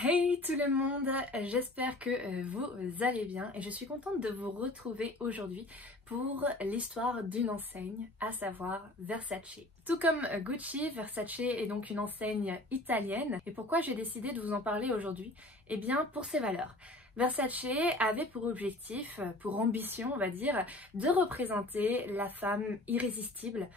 Hey tout le monde, j'espère que vous allez bien et je suis contente de vous retrouver aujourd'hui pour l'histoire d'une enseigne, à savoir Versace. Tout comme Gucci, Versace est donc une enseigne italienne. Et pourquoi j'ai décidé de vous en parler aujourd'hui? Eh bien pour ses valeurs. Versace avait pour objectif, pour ambition on va dire, de représenter la femme irrésistible,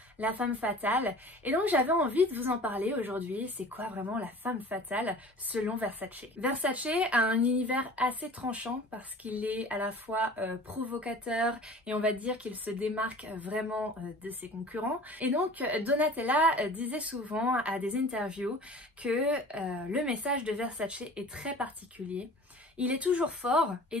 la femme fatale. Et donc j'avais envie de vous en parler aujourd'hui. C'est quoi vraiment la femme fatale selon Versace? Versace a un univers assez tranchant parce qu'il est à la fois provocateur et on va dire qu'il se démarque vraiment de ses concurrents. Et donc Donatella disait souvent à des interviews que le message de Versace est très particulier. Il est toujours fort et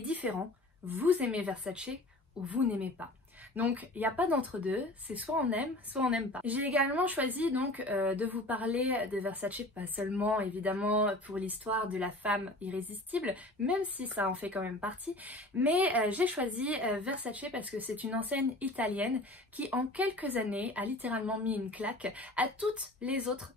différent. Vous aimez Versace ou vous n'aimez pas. Donc il n'y a pas d'entre-deux, c'est soit on n'aime pas. J'ai également choisi donc de vous parler de Versace, pas seulement évidemment pour l'histoire de la femme irrésistible, même si ça en fait quand même partie, mais j'ai choisi Versace parce que c'est une enseigne italienne qui en quelques années a littéralement mis une claque à toutes les autres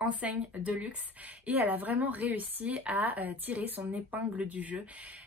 enseignes de luxe et elle a vraiment réussi à tirer son épingle du jeu.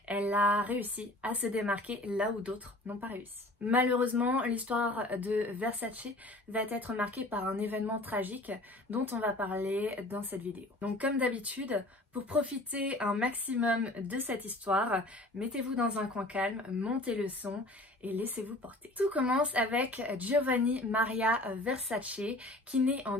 Elle a réussi à se démarquer là où d'autres n'ont pas réussi. Malheureusement, l'histoire de Versace va être marquée par un événement tragique dont on va parler dans cette vidéo. Donc comme d'habitude, pour profiter un maximum de cette histoire, mettez-vous dans un coin calme, montez le son et laissez-vous porter. Tout commence avec Giovanni Maria Versace qui naît en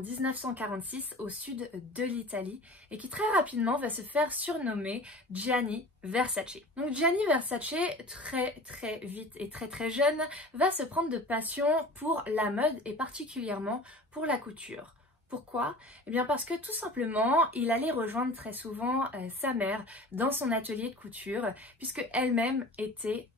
1946 au sud de l'Italie et qui très rapidement va se faire surnommer Gianni Versace. Donc Gianni Versace, très vite et très jeune, va se prendre de passion pour la mode et particulièrement pour la couture. Pourquoi? Eh bien parce que tout simplement, il allait rejoindre très souvent sa mère dans son atelier de couture puisque elle-même était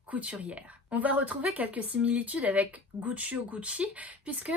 couturière. On va retrouver quelques similitudes avec Guccio Gucci puisque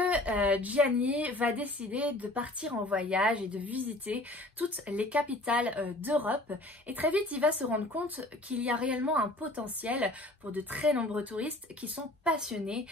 Gianni va décider de partir en voyage et de visiter toutes les capitales d'Europe et très vite il va se rendre compte qu'il y a réellement un potentiel pour de très nombreux touristes qui sont passionnés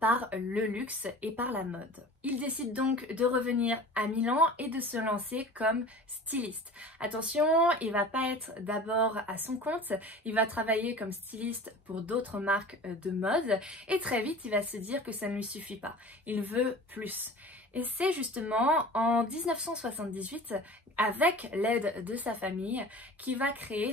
par le luxe et par la mode. Il décide donc de revenir à Milan et de se lancer comme styliste. Attention, il va pas être d'abord à son compte, il va travailler comme styliste pour d'autres marques de mode et très vite il va se dire que ça ne lui suffit pas, il veut plus. Et c'est justement en 1978, avec l'aide de sa famille, qu'il va créer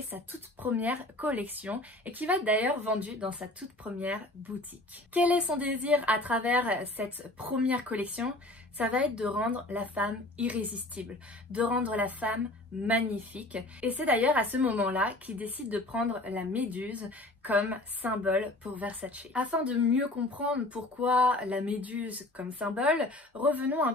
sa toute première collection et qui va être d'ailleurs vendue dans sa toute première boutique. Quel est son désir à travers cette première collection? Ça va être de rendre la femme irrésistible, de rendre la femme magnifique. Et c'est d'ailleurs à ce moment-là qu'il décide de prendre la méduse comme symbole pour Versace. Afin de mieux comprendre pourquoi la méduse comme symbole, revenons un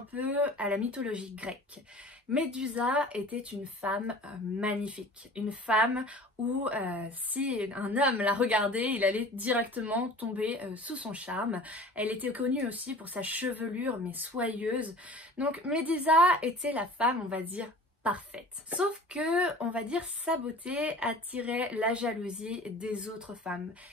peu à la mythologie grecque. Médusa était une femme magnifique, une femme où si un homme la regardait, il allait directement tomber sous son charme. Elle était connue aussi pour sa chevelure mais soyeuse. Donc Médusa était la femme, on va dire, parfaite. Sauf que, on va dire, sa beauté attirait la jalousie des autres femmes,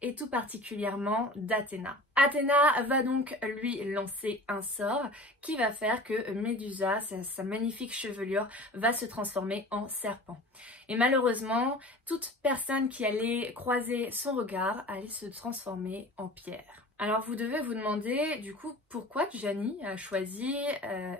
et tout particulièrement d'Athéna. Athéna va donc lui lancer un sort qui va faire que Médusa, sa magnifique chevelure, va se transformer en serpent. Et malheureusement, toute personne qui allait croiser son regard allait se transformer en pierre. Alors vous devez vous demander du coup pourquoi Gianni a choisi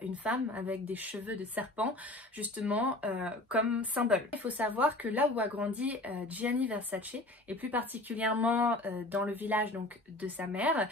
une femme avec des cheveux de serpent justement comme symbole. Il faut savoir que là où a grandi Gianni Versace et plus particulièrement dans le village donc de sa mère,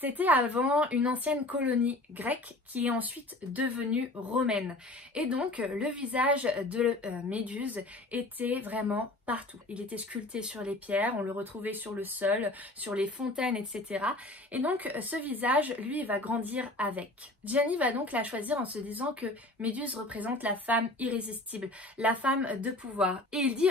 c'était avant une ancienne colonie grecque qui est ensuite devenue romaine. Et donc le visage de Méduse était vraiment partout. Il était sculpté sur les pierres, on le retrouvait sur le sol, sur les fontaines, etc. Et donc ce visage, lui, va grandir avec. Gianni va donc la choisir en se disant que Méduse représente la femme irrésistible, la femme de pouvoir. Et il dit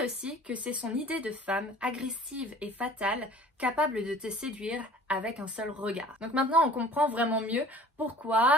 aussi que c'est son idée de femme agressive et fatale, capable de te séduire avec un seul regard. Donc maintenant on comprend vraiment mieux pourquoi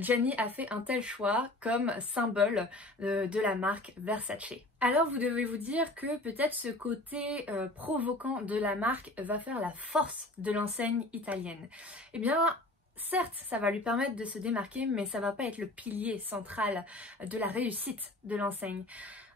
Gianni a fait un tel choix comme symbole de la marque Versace. Alors vous devez vous dire que peut-être ce côté provoquant de la marque va faire la force de l'enseigne italienne. Eh bien certes, ça va lui permettre de se démarquer, mais ça va pas être le pilier central de la réussite de l'enseigne.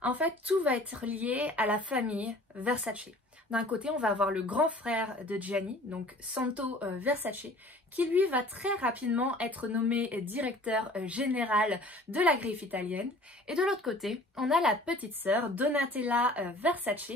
En fait, tout va être lié à la famille Versace. D'un côté, on va avoir le grand frère de Gianni, donc Santo Versace, qui lui va très rapidement être nommé directeur général de la griffe italienne. Et de l'autre côté, on a la petite sœur Donatella Versace,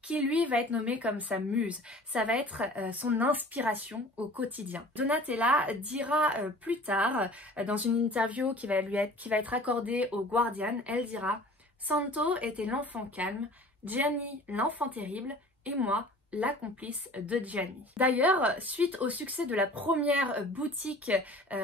qui lui va être nommée comme sa muse. Ça va être son inspiration au quotidien. Donatella dira plus tard, dans une interview qui va être accordée au Guardian, elle dira « Santo était l'enfant calme, Gianni l'enfant terrible, et moi, la complice de Gianni. » D'ailleurs, suite au succès de la première boutique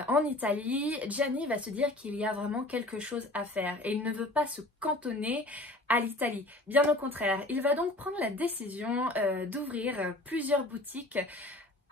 en Italie, Gianni va se dire qu'il y a vraiment quelque chose à faire et il ne veut pas se cantonner à l'Italie. Bien au contraire, il va donc prendre la décision d'ouvrir plusieurs boutiques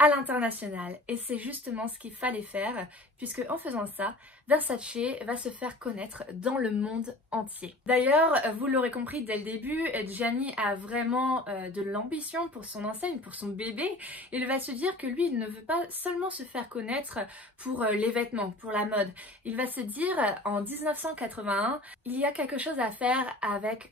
à l'international. Et c'est justement ce qu'il fallait faire, puisque en faisant ça, Versace va se faire connaître dans le monde entier. D'ailleurs, vous l'aurez compris dès le début, Gianni a vraiment de l'ambition pour son enseigne, pour son bébé. Il va se dire que lui, il ne veut pas seulement se faire connaître pour les vêtements, pour la mode. Il va se dire, en 1981, il y a quelque chose à faire avec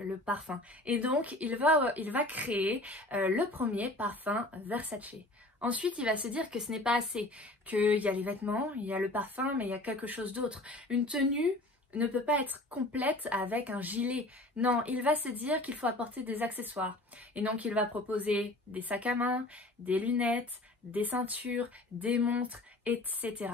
le parfum. Et donc, il va créer le premier parfum Versace. Ensuite, il va se dire que ce n'est pas assez, qu'il y a les vêtements, il y a le parfum, mais il y a quelque chose d'autre. Une tenue ne peut pas être complète avec un gilet. Non, il va se dire qu'il faut apporter des accessoires. Et donc, il va proposer des sacs à main, des lunettes, des ceintures, des montres, etc.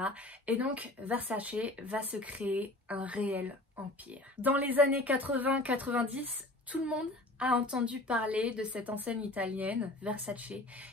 Et donc, Versace va se créer un réel empire. Dans les années 80-90, tout le monde a entendu parler de cette enseigne italienne, Versace,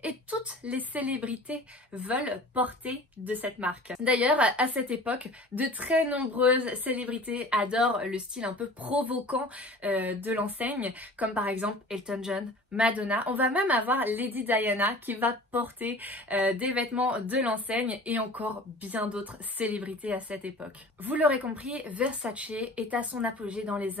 et toutes les célébrités veulent porter de cette marque. D'ailleurs, à cette époque, de très nombreuses célébrités adorent le style un peu provoquant de l'enseigne, comme par exemple Elton John, Madonna. On va même avoir Lady Diana qui va porter des vêtements de l'enseigne et encore bien d'autres célébrités à cette époque. Vous l'aurez compris, Versace est à son apogée dans les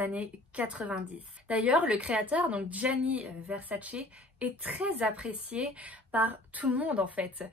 années 90. D'ailleurs, le créateur, donc Gianni Versace, est très apprécié par tout le monde en fait.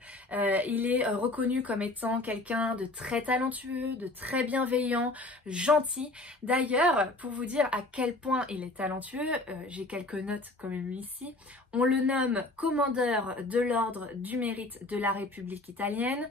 Il est reconnu comme étant quelqu'un de très talentueux, de très bienveillant, gentil. D'ailleurs, pour vous dire à quel point il est talentueux, j'ai quelques notes quand même ici. On le nomme commandeur de l'ordre du mérite de la République italienne.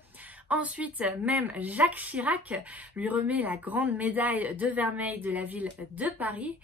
Ensuite, même Jacques Chirac lui remet la grande médaille de vermeil de la ville de Paris.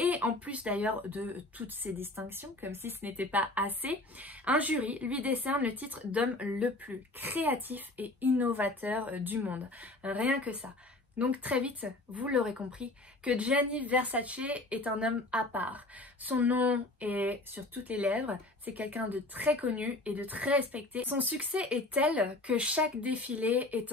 Et en plus d'ailleurs de toutes ces distinctions, comme si ce n'était pas assez, un jury lui décerne le titre d'homme le plus créatif et innovateur du monde. Rien que ça. Donc très vite, vous l'aurez compris, que Gianni Versace est un homme à part. Son nom est sur toutes les lèvres, c'est quelqu'un de très connu et de très respecté. Son succès est tel que chaque défilé est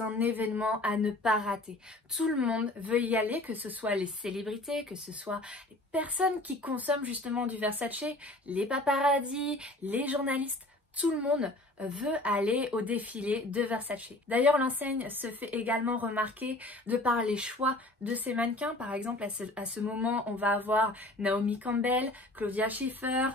un événement à ne pas rater. Tout le monde veut y aller, que ce soit les célébrités, que ce soit les personnes qui consomment justement du Versace, les paparazzis, les journalistes. Tout le monde veut aller au défilé de Versace. D'ailleurs, l'enseigne se fait également remarquer de par les choix de ses mannequins. Par exemple, à ce moment, on va avoir Naomi Campbell, Claudia Schiffer,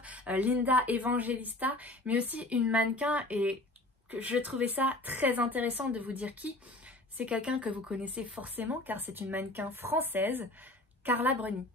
Linda Evangelista, mais aussi une mannequin, et que je trouvais ça très intéressant de vous dire qui. C'est quelqu'un que vous connaissez forcément car c'est une mannequin française, Carla Bruni.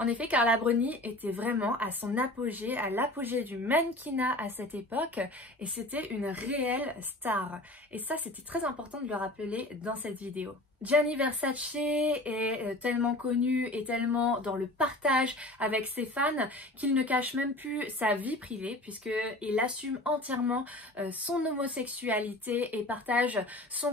En effet, Carla Bruni était vraiment à son apogée, à l'apogée du mannequinat à cette époque, et c'était une réelle star. Et ça, c'était très important de le rappeler dans cette vidéo. Gianni Versace est tellement connu et tellement dans le partage avec ses fans qu'il ne cache même plus sa vie privée, puisqu'il assume entièrement son homosexualité et partage son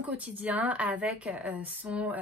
quotidien avec son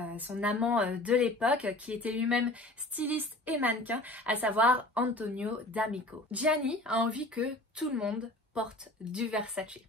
amant de l'époque, qui était lui-même styliste et mannequin, à savoir Antonio D'Amico. Gianni a envie que tout le monde porte du Versace.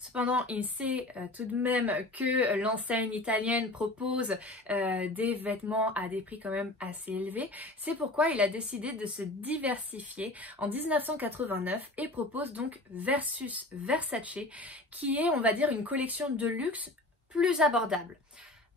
Cependant, il sait tout de même que l'enseigne italienne propose des vêtements à des prix quand même assez élevés. C'est pourquoi il a décidé de se diversifier en 1989 et propose donc Versus Versace, qui est, on va dire, une collection de luxe plus abordable.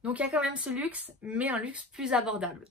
Donc il y a quand même ce luxe, mais un luxe plus abordable.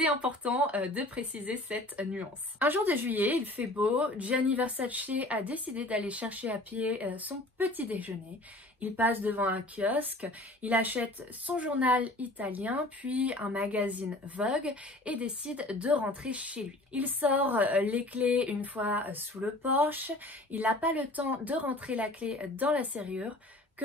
c'est important de préciser cette nuance. Un jour de juillet, il fait beau, Gianni Versace a décidé d'aller chercher à pied son petit déjeuner. Il passe devant un kiosque, il achète son journal italien, puis un magazine Vogue et décide de rentrer chez lui. Il sort les clés une fois sous le porche, il n'a pas le temps de rentrer la clé dans la serrure que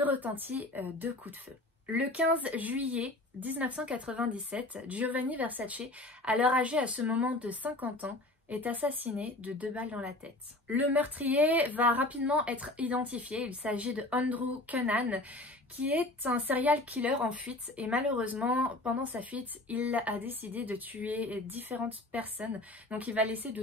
retentit deux coups de feu. Le 15 juillet 1997, Giovanni Versace, alors âgé à ce moment de 50 ans, est assassiné de 2 balles dans la tête. Le meurtrier va rapidement être identifié, il s'agit de Andrew Cunanan, qui est un serial killer en fuite et malheureusement, pendant sa fuite, il a décidé de tuer différentes personnes, donc il va laisser de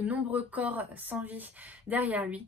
nombreux corps sans vie derrière lui.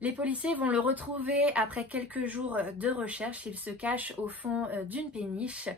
Les policiers vont le retrouver après quelques jours de recherche, il se cache au fond d'une péniche.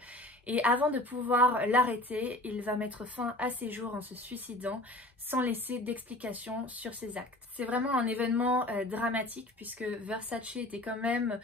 Et avant de pouvoir l'arrêter, il va mettre fin à ses jours en se suicidant sans laisser d'explication sur ses actes. C'est vraiment un événement dramatique puisque Versace était quand même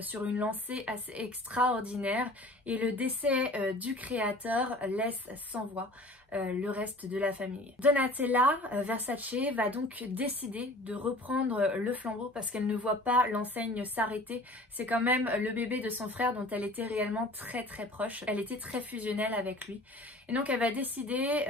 sur une lancée assez extraordinaire et le décès du créateur laisse sans voix le reste de la famille. Donatella Versace va donc décider de reprendre le flambeau parce qu'elle ne voit pas l'enseigne s'arrêter. C'est quand même le bébé de son frère dont elle était réellement très proche. Elle était très fusionnelle avec lui. Et donc elle va décider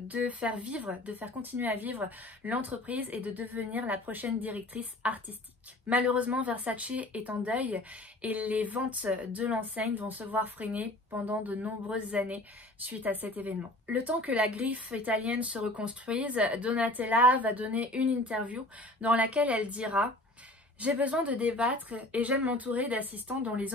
de faire continuer à vivre l'entreprise et de devenir la prochaine directrice artistique. Malheureusement, Versace est en deuil et les ventes de l'enseigne vont se voir freiner pendant de nombreuses années suite à cet événement. Le temps que la griffe italienne se reconstruise, Donatella va donner une interview dans laquelle elle dira « J'ai besoin de débattre et j'aime m'entourer d'assistants dont les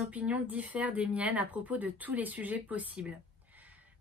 opinions diffèrent des miennes à propos de tous les sujets possibles.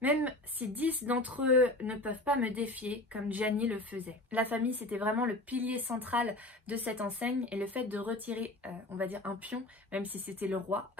Même si 10 d'entre eux ne peuvent pas me défier, comme Gianni le faisait. » La famille, c'était vraiment le pilier central de cette enseigne et le fait de retirer, on va dire un pion, même si c'était le roi,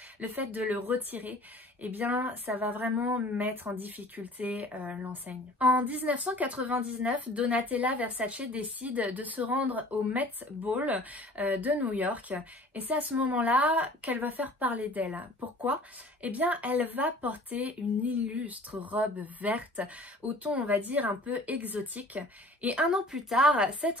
le fait de le retirer, eh bien, ça va vraiment mettre en difficulté l'enseigne. En 1999, Donatella Versace décide de se rendre au Met Ball de New York et c'est à ce moment-là qu'elle va faire parler d'elle. Pourquoi ? Eh bien, elle va porter une illustre robe verte au ton, on va dire, un peu exotique. Et 1 an plus tard, cette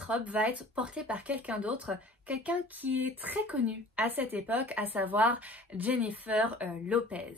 robe va être portée par quelqu'un d'autre, quelqu'un qui est très connu à cette époque, à savoir Jennifer Lopez.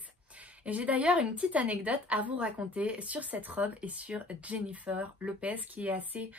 Et j'ai d'ailleurs une petite anecdote à vous raconter sur cette robe et sur Jennifer Lopez qui est assez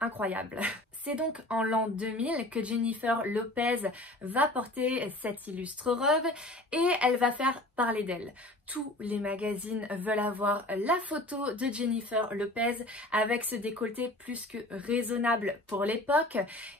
incroyable. C'est donc en l'an 2000 que Jennifer Lopez va porter cette illustre robe et elle va faire parler d'elle. Tous les magazines veulent avoir la photo de Jennifer Lopez avec ce décolleté plus que raisonnable pour l'époque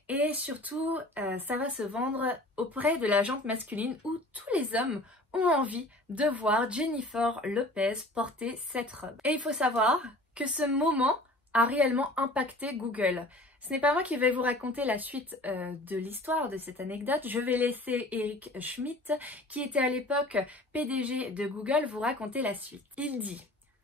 et surtout ça va se vendre auprès de la gente masculine où tous les hommes ont envie de voir Jennifer Lopez porter cette robe. Et il faut savoir que ce moment a réellement impacté Google. Ce n'est pas moi qui vais vous raconter la suite de l'histoire de cette anecdote. Je vais laisser Eric Schmidt, qui était à l'époque PDG de Google, vous raconter la suite. Il dit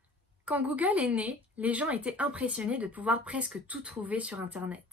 « Quand Google est né, les gens étaient impressionnés de pouvoir presque tout trouver sur Internet.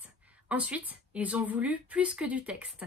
Ensuite, ils ont voulu plus que du texte.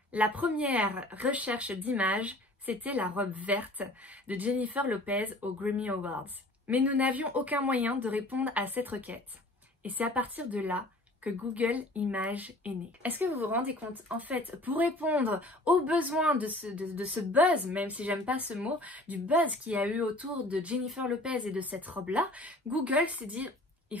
La première recherche d'images, c'était la robe verte de Jennifer Lopez aux Grammy Awards. Mais nous n'avions aucun moyen de répondre à cette requête. Et c'est à partir de là que Google Images est né. » Est-ce que vous vous rendez compte? En fait, pour répondre aux besoins de ce buzz, même si j'aime pas ce mot, du buzz qu'il y a eu autour de Jennifer Lopez et de cette robe-là, Google s'est dit il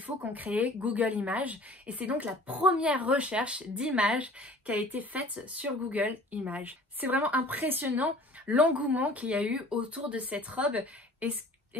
faut qu'on crée Google Images. Et c'est donc la première recherche d'images qui a été faite sur Google Images. C'est vraiment impressionnant l'engouement qu'il y a eu autour de cette robe et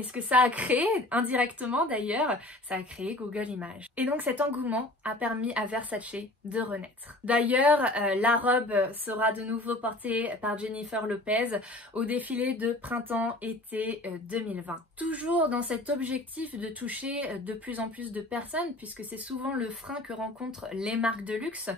ce que ça a créé, indirectement d'ailleurs, ça a créé Google Images. Et donc cet engouement a permis à Versace de renaître. D'ailleurs, la robe sera de nouveau portée par Jennifer Lopez au défilé de printemps-été 2020. Toujours dans cet objectif de toucher de plus en plus de personnes, puisque c'est souvent le frein que rencontrent les marques de luxe,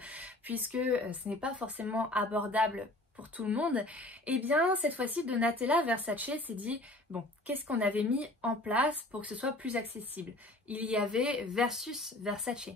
puisque ce n'est pas forcément abordable pour tout le monde, et bien cette fois-ci Donatella Versace s'est dit bon, qu'est-ce qu'on avait mis en place pour que ce soit plus accessible? Il y avait Versus Versace.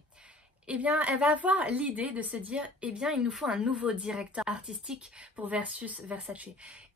eh bien, elle va avoir l'idée de se dire, eh bien, il nous faut un nouveau directeur artistique pour Versace.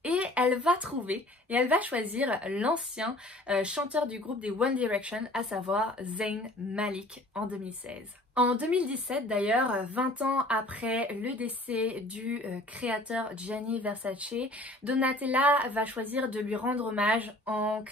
Et elle va trouver, et elle va choisir l'ancien chanteur du groupe des One Direction, à savoir Zayn Malik, en 2016. En 2017 d'ailleurs, 20 ans après le décès du créateur Gianni Versace, Donatella va choisir de lui rendre hommage en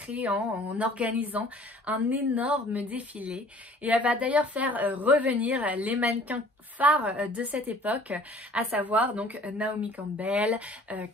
organisant un énorme défilé. Et elle va d'ailleurs faire revenir les mannequins phares de cette époque, à savoir donc Naomi Campbell,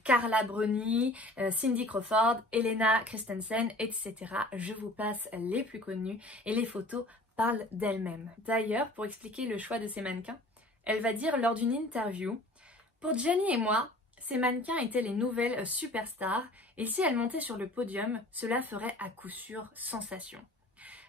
Carla Bruni, Cindy Crawford, Helena Christensen, etc. Je vous passe les plus connus et les photos parle d'elle-même. D'ailleurs, pour expliquer le choix de ces mannequins, elle va dire lors d'une interview « Pour Gianni et moi, ces mannequins étaient les nouvelles superstars et si elles montaient sur le podium, cela ferait à coup sûr sensation.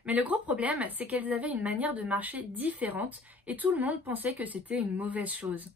Mais le gros problème, c'est qu'elles avaient une manière de marcher différente et tout le monde pensait que c'était une mauvaise chose.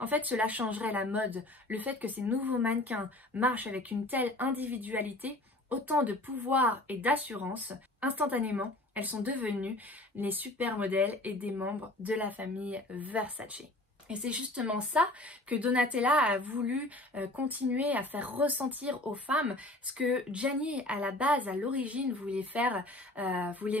En fait, cela changerait la mode. Le fait que ces nouveaux mannequins marchent avec une telle individualité, autant de pouvoir et d'assurance, instantanément, elles sont devenues les supermodèles et des membres de la famille Versace. Et c'est justement ça que Donatella a voulu continuer à faire ressentir aux femmes, ce que Gianni à la base, à l'origine, voulait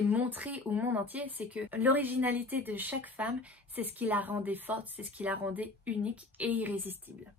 montrer au monde entier, c'est que l'originalité de chaque femme, c'est ce qui la rendait forte, c'est ce qui la rendait unique et irrésistible.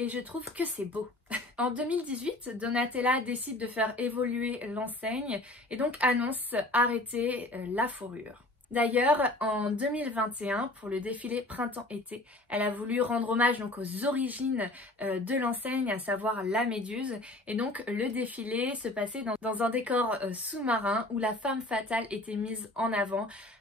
Et je trouve que c'est beau. En 2018, Donatella décide de faire évoluer l'enseigne et donc annonce arrêter la fourrure. D'ailleurs, en 2021, pour le défilé printemps-été, elle a voulu rendre hommage donc aux origines de l'enseigne, à savoir la méduse. Et donc le défilé se passait dans un décor sous-marin où la femme fatale était mise en avant,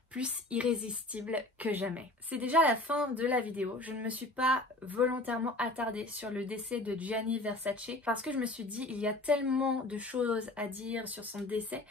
plus irrésistible que jamais. C'est déjà la fin de la vidéo. Je ne me suis pas volontairement attardée sur le décès de Gianni Versace parce que je me suis dit il y a tellement de choses à dire sur son décès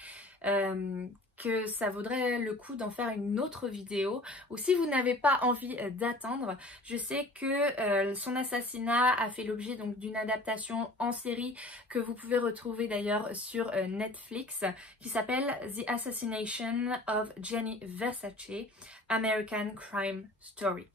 que ça vaudrait le coup d'en faire une autre vidéo. Ou si vous n'avez pas envie d'attendre, je sais que son assassinat a fait l'objet donc d'une adaptation en série que vous pouvez retrouver d'ailleurs sur Netflix qui s'appelle The Assassination of Gianni Versace, American Crime Story.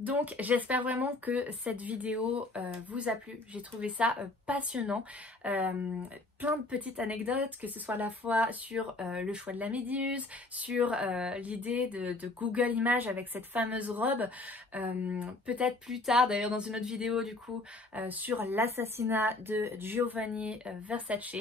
Donc j'espère vraiment que cette vidéo vous a plu, j'ai trouvé ça passionnant, plein de petites anecdotes, que ce soit à la fois sur le choix de la méduse, sur l'idée de Google Images avec cette fameuse robe, peut-être plus tard d'ailleurs dans une autre vidéo du coup sur l'assassinat de Giovanni Versace.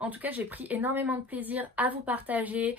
En tout cas, j'ai pris énormément de plaisir à vous partager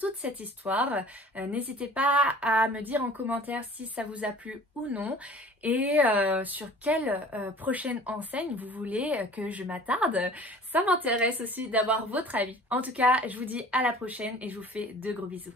toute cette histoire. N'hésitez pas à me dire en commentaire si ça vous a plu ou non et sur quelle prochaine enseigne vous voulez que je m'attarde. Ça m'intéresse aussi d'avoir votre avis. En tout cas, je vous dis à la prochaine et je vous fais de gros bisous.